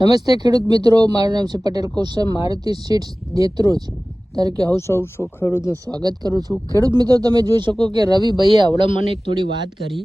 નમસ્તે ખેડૂત મિત્રો, મારું નામ છે પટેલ કૌશલ. મારુતિ સીડ્સ દેત્રોજ તરીકે સૌ ખેડૂતનું સ્વાગત કરું છું. ખેડૂત મિત્રો, તમે જોઈ શકો કે રવિભાઈએ હમણાં મને એક થોડી વાત કરી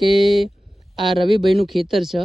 કે આ રવિભાઈનું ખેતર છે,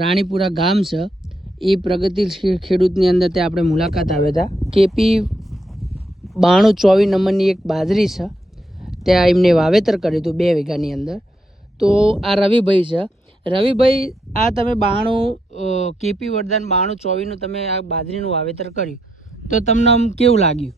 રાણીપુરા ગામ છે, એ પ્રગતિશીલ ખેડૂતની અંદર તે આપણે મુલાકાત આવ્યા હતા. KP 9224 નંબરની એક બાજરી છે, ત્યાં એમને વાવેતર કર્યું હતું 2 વીઘાની અંદર. તો આ રવિભાઈ છે. રવિભાઈ, આ તમે 92 KP વરદાન 9224 તમે આ બાજરીનું વાવેતર કર્યું, તો તમને આમ કેવું લાગ્યું?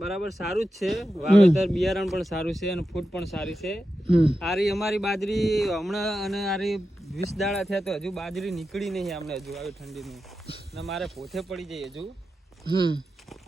બરાબર, સારું જ છે. વાવેતર બિયારણ પણ સારું છે અને ફૂટ પણ સારી છે. આરી અમારી બાજરી હમણાં અને આરી 20 દાડા થયા તો હજુ બાજરી નીકળી નહીં આમને, હજુ આવી ઠંડીની ને મારે પોથે પડી જાય હજુ.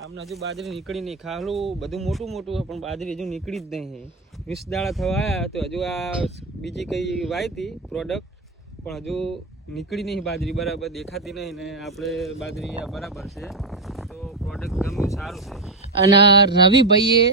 આમને હજુ બાજરી નીકળી નહીં. ખાલું બધું મોટું મોટું પણ બાજરી હજુ નીકળી જ નહીં. 20 દાડા થવા આવ્યા તો હજુ આ બીજી કઈ વાવી હતી પ્રોડક્ટ, પણ હજુ નીકળી નહીં બાજરી, બરાબર દેખાતી નહીં ને આપણે બાજરી આ બરાબર છે. તો પ્રોડક્ટ ગમ્યું, સારું છે. અને રવિભાઈએ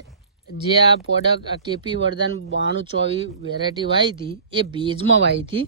જે આ પ્રોડક્ટ આ KP વરદાન 9224 વેરાયટી વાવી હતી, એ ભેજમાં વાવી હતી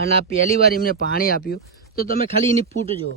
અને આ પહેલી વાર એમને પાણી આપ્યું. તો તમે ખાલી એની ફૂટ જુઓ,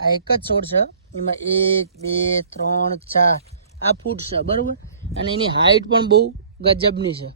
આ એક જ છોડ છે, એમાં 1 2 3 4 આ ફૂટ છે, બરાબર. અને એની હાઇટ પણ બહુ ગજબની છે.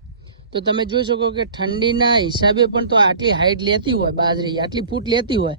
તો તમે જોઈ શકો કે ઠંડીના હિસાબે પણ તો આટલી હાઇટ લેતી હોય બાજરી, આટલી ફૂટ લેતી હોય.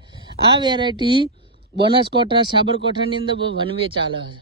આ વેરાયટી બનાસકાંઠા, સાબરકાંઠાની અંદર વનવે ચાલે છે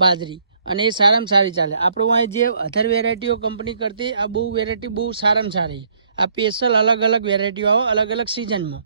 બાજરી, અને એ સારામાં સારી ચાલે. આપણું અહીં જે અધર વેરાયટીઓ કંપની કરતી, આ બહુ વેરાયટી બહુ સારામાં સારી. આ સ્પેશિયલ અલગ અલગ વેરાયટીઓ આવે અલગ અલગ સિઝનમાં,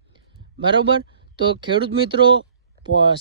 બરાબર. તો ખેડૂત મિત્રો,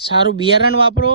સારું બિયારણ વાપરો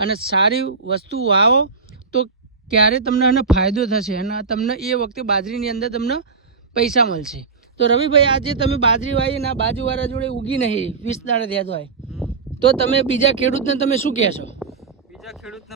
અને સારી વસ્તુ વાવો, તો ક્યારે તમને આનો ફાયદો થશે અને તમને એ વખતે બાજરીની અંદર તમને પૈસા મળશે. તો રવિભાઈ, આજે તમે બાજરી વાવી અને આ બાજુવાળા જોડે ઉગી નહીં 20 દાડા થયા હોય, તો તમે બીજા ખેડૂતને તમે શું કહેશો? બીજા ખેડૂતને